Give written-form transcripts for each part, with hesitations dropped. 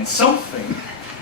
and something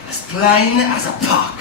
as plain as a puck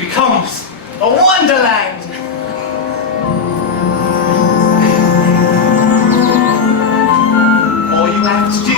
becomes a wonderland. All you have to do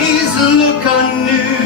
is look anew,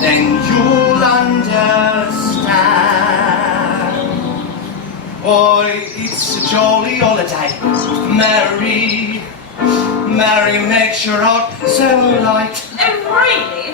then you'll understand. Boy, it's a jolly holiday. Mary makes your heart so light. Really?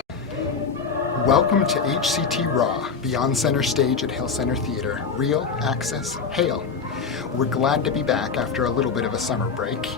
Welcome to HCT RAH, Beyond Center Stage at Hale Center Theater. Real Access Hale. We're glad to be back after a little bit of a summer break.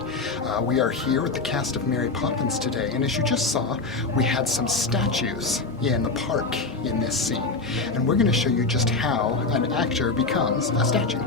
We are here with the cast of Mary Poppins today, and as you just saw, we had some statues in the park in this scene. And we're going to show you just how an actor becomes a statue.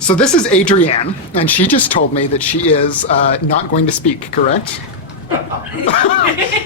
So this is Adrienne, and she just told me that she is not going to speak, correct?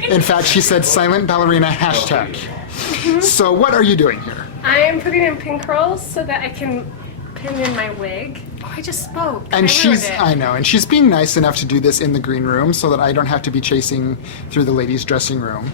In fact, she said silent ballerina hashtag. So what are you doing here? I'm putting in pin curls so that I can pin in my wig. Oh, I just spoke. And I know, and she's being nice enough to do this in the green room so that I don't have to be chasing through the ladies' dressing room.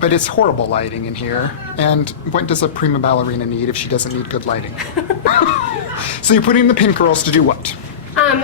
But it's horrible lighting in here, and what does a prima ballerina need if she doesn't need good lighting? So you're putting the pin curls to do what?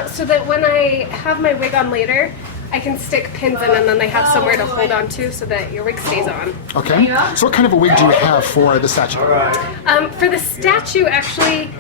So that when I have my wig on later, I can stick pins in and then they have somewhere to hold on to so that your wig stays on. Okay. So what kind of a wig do you have for the statue? For the statue, actually,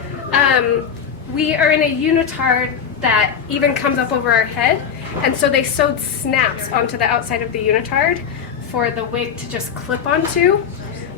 we are in a unitard that even comes up over our head, and so they sewed snaps onto the outside of the unitard for the wig to just clip onto.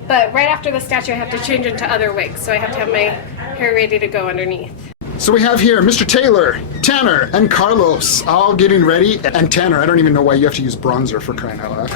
But right after the statue, I have to change into other wigs, so I have to have my hair ready to go underneath. So we have here Mr. Taylor, Tanner, and Carlos all getting ready. And Tanner, I don't even know why you have to use bronzer for crying out loud.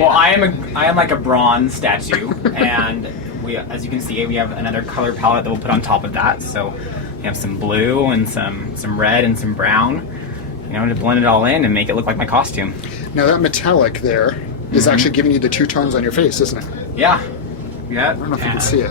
Well, I am like a bronze statue, and we, as you can see, we have another color palette that we'll put on top of that. So we have some blue and some red and some brown, you know, to blend it all in and make it look like my costume. Now that metallic there is actually giving you the two tones on your face, isn't it? Yeah. I don't know if you can see it.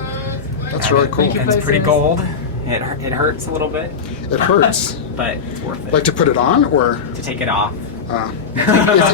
That's really cool. And it's pretty gold. It hurts a little bit. It hurts. But it's worth it. Like to put it on, or? To take it off.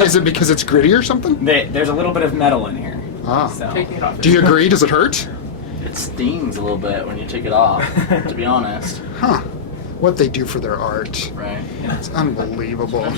Is it because it's gritty or something? There's a little bit of metal in here. So. Do you agree? Does it hurt? It stings a little bit when you take it off, to be honest. Huh. What they do for their art. Right. It's unbelievable.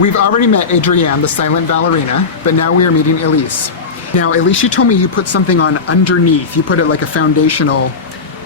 We've already met Adrienne, the silent ballerina, but now we are meeting Elise. Now, Elise, you told me you put something on underneath. You put it like a foundational...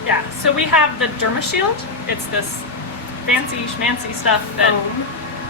Yeah, so we have the Derma Shield. It's this fancy schmancy stuff that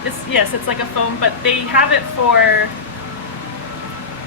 it's like a foam, but they have it for,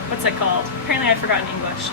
what's it called? Apparently I've forgotten English.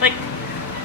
Like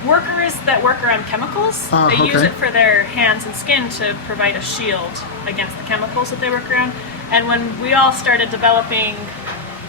workers that work around chemicals, they use it for their hands and skin to provide a shield against the chemicals that they work around. And when we all started developing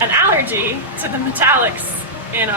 an allergy to the metallics in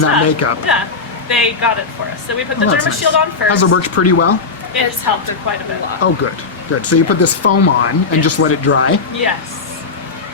that makeup. Yeah. They got it for us. So we put the Derma Shield on first. Has it worked pretty well? It's helped her quite a bit. Oh, good. Good. So you put this foam on and just let it dry? Yes.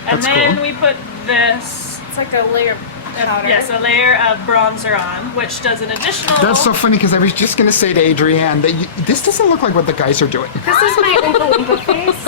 And That's then cool. we put this... It's like a layer of powder. Yes, a layer of bronzer on, which does an additional... That's so funny, because I was just going to say to Adrienne that this doesn't look like what the guys are doing. This is my Oompa Loompa face.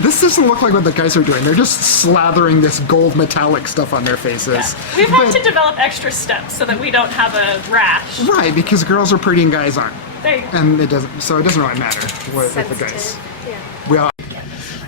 This doesn't look like what the guys are doing. They're just slathering this gold metallic stuff on their faces. Yeah. We've had to develop extra steps so that we don't have a rash. Right, because girls are pretty and guys aren't. There you go. And it doesn't really matter with the guys. Yeah.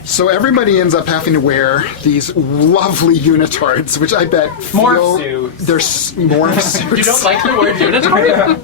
So everybody ends up having to wear these lovely unitards, which I bet Morph suits. They're morph suits. You don't like the word unitard?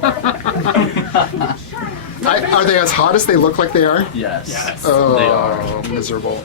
Are they as hot as they look like they are? Yes. Oh, they are. Miserable.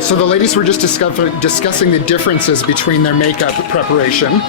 So the ladies were just discussing the differences between their makeup preparation.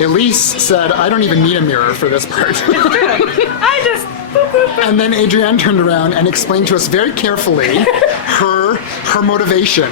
Elise said, I don't even need a mirror for this part. I just... And then Adrienne turned around and explained to us very carefully her motivation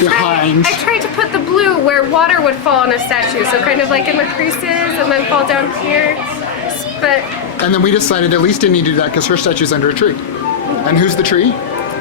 behind... I tried to put the blue where water would fall on a statue, so kind of like in the creases and then fall down here. But... And then we decided Elise didn't need to do that because her statue's under a tree. And who's the tree?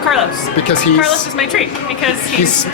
Carlos. Because Carlos is my tree, because he's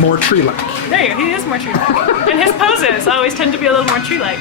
more tree-like. There you go. He is more tree-like. And his poses always tend to be a little more tree-like.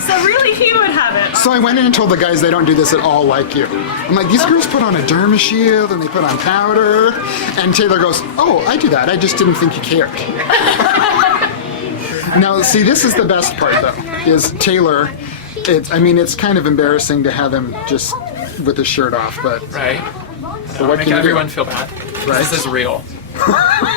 So really, he would have it. So I went in and told the guys they don't do this at all like you. I'm like, these girls put on a derma shield and they put on powder. And Taylor goes, oh, I do that. I just didn't think you cared. Now, see, this is the best part, though, is Taylor, it's kind of embarrassing to have him just with his shirt off, but... Right. So what Make can you everyone do? feel bad. Right. This is real.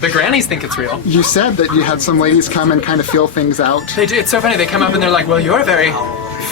The grannies think it's real. You said that you had some ladies come and kind of feel things out. They do. It's so funny. They come up and they're like, well, you're a very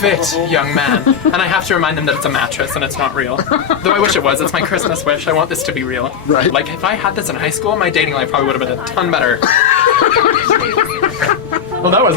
fit young man. And I have to remind them that it's a mattress and it's not real. Though I wish it was. It's my Christmas wish. I want this to be real. Right. Like, if I had this in high school, my dating life probably would have been a ton better. Well, that was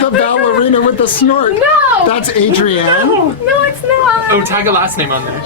The ballerina with the snort. No! That's Adrienne. No, it's not. Oh, tag a last name on there.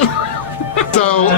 So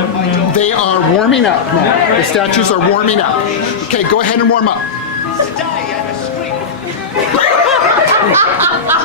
they are warming up now. The statues are warming up. Okay, go ahead and warm up.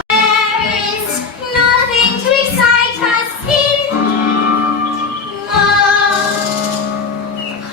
There is nothing to excite us in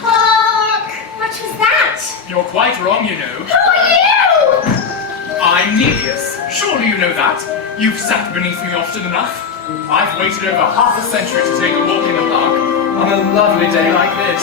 Park. What was that? You're quite wrong, you know. Who are you? I'm Nebius. Surely you know that. You've sat beneath me often enough. I've waited over half a century to take a walk in the park on a lovely day like this.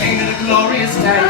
Ain't it a glorious day?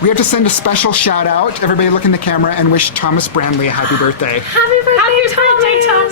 We have to send a special shout out. Everybody look in the camera and wish Thomas Brandley a happy birthday. Happy birthday, Thomas.